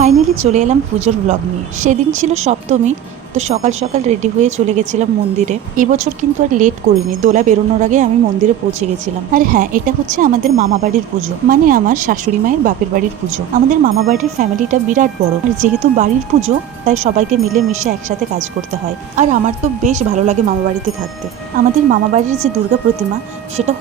Finally চলে এলাম পুজোর ব্লগ নিয়ে। সেদিন ছিল সপ্তমী, তো সকাল সকাল রেডি হয়ে চলে গেছিলাম মন্দিরে। এবছর কিন্তু আর লেট করিনি, দোলা বেরোনোর আগে আমি মন্দিরে পৌঁছে গেছিলাম। আর হ্যাঁ, এটা হচ্ছে আমাদের মামা বাড়ির পুজো, মানে আমার শাশুড়ি মায়ের বাপের বাড়ির পুজো। আমাদের মামা বাড়ির ফ্যামিলিটা বিরাট বড়, আর যেহেতু বাড়ির পুজো তাই সবাইকে মিলে মিশে একসাথে কাজ করতে হয়। আর আমার তো বেশ ভালো লাগে মামা বাড়িতে থাকতে। আমাদের মামা বাড়ির যে দুর্গা প্রতিমা, সেটা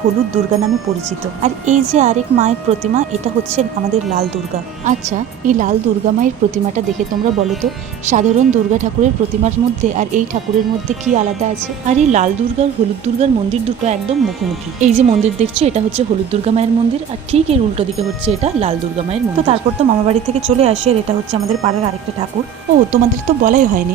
হলুদ দুর্গা নামে পরিচিত। আর এই যে আরেক মায়ের প্রতিমা, এটা হচ্ছে আমাদের লাল দুর্গা। আচ্ছা, এই লাল দুর্গা মায়ের প্রতিমাটা দেখে তোমরা বলো তো, সাধারণ দুর্গা ঠাকুরের প্রতিমার মধ্যে আর এই ঠাকুরের মধ্যে কি আলাদা আছে? আর এই লাল দুর্গা আর হলুদ দুর্গার মন্দির দুটো একদম মুখোমুখি। এই যে মন্দির দেখছো, এটা হচ্ছে হলুদ দুর্গা মায়ের মন্দির, আর ঠিক এর উল্টো দিকে হচ্ছে এটা লাল দুর্গা মায়ের মন্দির। তো তারপর তো মামা বাড়ি থেকে চলে আসি, আর এটা হচ্ছে আমাদের পাড়ার আরেকটা ঠাকুর। ও, তোমাদের তো বলাই হয়নি,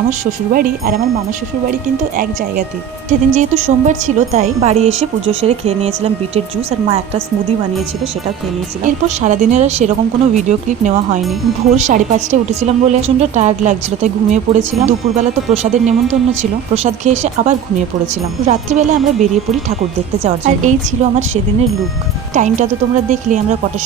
আমার শ্বশুর বাড়ি আর আমার মামা শ্বশুর বাড়ি কিন্তু এক জায়গাতে। সেদিন যেহেতু সোমবার ছিল, তাই বাড়ি এসে পুজো সেরে খেয়ে নিয়েছিলাম বিটের জুস, আর মা একটা স্মুদি বানিয়েছিল, সেটাও খেয়ে নিয়েছিলাম। এরপর সারাদিনের আর সেরকম কোনো ভিডিও ক্লিপ নেওয়া হয়নি। ভোর 5:30টায় উঠেছিলাম বলে প্রচন্ড টায়ার্ড লাগছিল, তাই ঘুমিয়ে পড়েছিলাম। দুপুরবেলা তো প্রসাদের নেমন্তন্ন ছিল, প্রসাদ খেয়ে এসে আবার ঘুমিয়ে পড়েছিলাম। রাত্রিবেলা আমরা বেরিয়ে পড়ি ঠাকুর দেখতে যাওয়ার জন্য। আর এই ছিল আমার সেদিনের লুক। টাইমটা তো তোমরা দেখলে আমরা কটার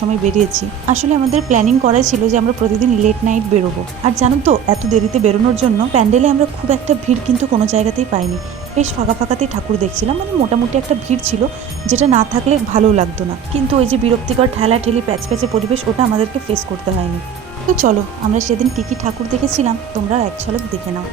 সময় বেরিয়েছি। আসলে আমাদের প্ল্যানিং করা ছিল যে আমরা প্রতিদিন লেট নাইট বেরোবো। আর জানো তো, এত দেরিতে বেরোনোর জন্য প্যান্ডেলে আমরা খুব একটা ভিড় কিন্তু কোনো জায়গাতেই পাইনি। বেশ ফাঁকা ফাঁকাতেই ঠাকুর দেখছিলাম, মানে মোটামুটি একটা ভিড় ছিল, যেটা না থাকলে ভালো লাগতো না। কিন্তু ওই যে বিরক্তিকর ঠেলাঠেলি প্যাচপ্যাচে পরিবেশ, ওটা আমাদেরকে ফেস করতে হয়নি। তো চলো, আমরা সেদিন কী কী ঠাকুর দেখেছিলাম তোমরাও এক ঝলক দেখে নাও।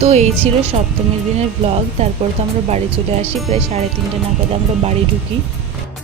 তো এই ছিল সপ্তমীর দিনের ব্লগ। তারপর তো আমরা বাড়ি চলে আসি, প্রায় 3:30 নাগাদ আমরা বাড়ি ঢুকি।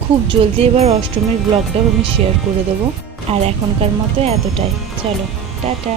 খুব জলদি এবার অষ্টমীর ব্লগটাও আমি শেয়ার করে দেবো। আর এখনকার মতো এতটাই। চলো, টাটা।